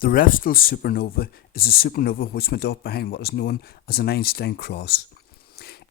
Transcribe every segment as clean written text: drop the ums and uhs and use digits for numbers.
The Refsdal supernova is a supernova which went off behind what is known as an Einstein cross.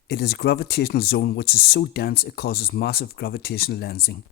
It is a gravitational zone which is so dense it causes massive gravitational lensing.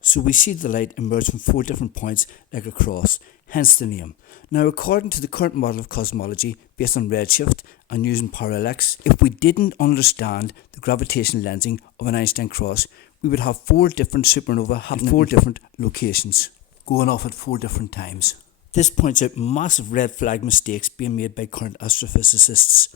So we see the light emerge from 4 different points like a cross, hence the name. Now, according to the current model of cosmology based on redshift and using parallax, if we didn't understand the gravitational lensing of an Einstein cross, we would have 4 different supernovae happening in 4 different locations, going off at 4 different times. This points out massive red flag mistakes being made by current astrophysicists.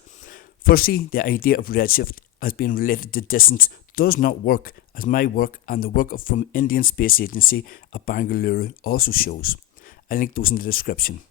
Firstly, the idea of redshift as being related to distance does not work, as my work and the work from Indian Space Agency at Bangalore also shows. I'll link those in the description.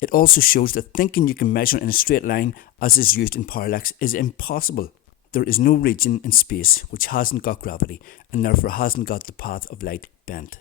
It also shows that thinking you can measure in a straight line as is used in parallax is impossible. There is no region in space which hasn't got gravity and therefore hasn't got the path of light bent.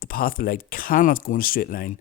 The path of light cannot go in a straight line,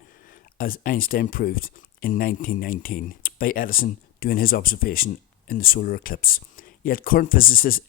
as Einstein proved in 1919 by Edison doing his observation in the solar eclipse. Yet current physicists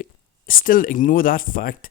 still ignore that fact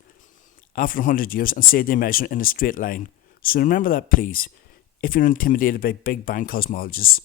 after 100 years and say they measure in a straight line. So remember that, please, if you're intimidated by Big Bang cosmologists.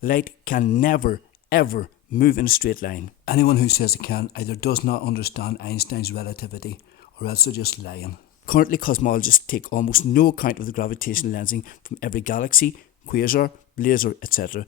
Light can never, ever move in a straight line. Anyone who says it can either does not understand Einstein's relativity or else they're just lying. Currently, cosmologists take almost no account of the gravitational lensing from every galaxy, quasar, blazar, etc.,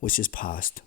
which is passed.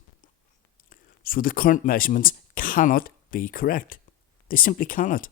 So the current measurements cannot be correct. They simply cannot.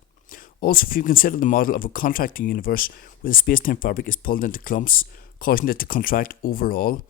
Also, if you consider the model of a contracting universe where the space-time fabric is pulled into clumps, causing it to contract overall,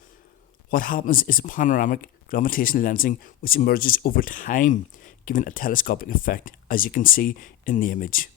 what happens is a panoramic gravitational lensing which emerges over time, giving a telescopic effect, as you can see in the image.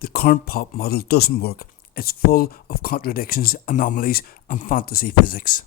The current pop model doesn't work. It's full of contradictions, anomalies and fantasy physics.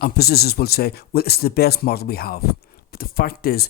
And physicists will say, well, it's the best model we have. But the fact is,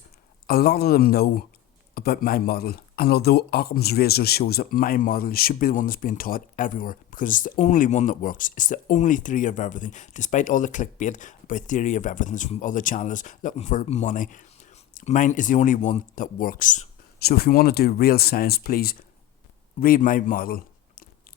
a lot of them know about my model. And although Occam's razor shows that my model should be the one that's being taught everywhere, because it's the only one that works. It's the only theory of everything. Despite all the clickbait about theory of everything from other channels looking for money, mine is the only one that works. So if you want to do real science, please read my model,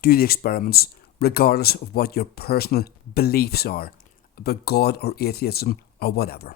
do the experiments, regardless of what your personal beliefs are about God or atheism or whatever.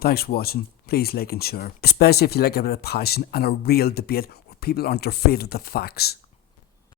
Thanks for watching. Please like and share, especially if you like a bit of passion and a real debate where people aren't afraid of the facts.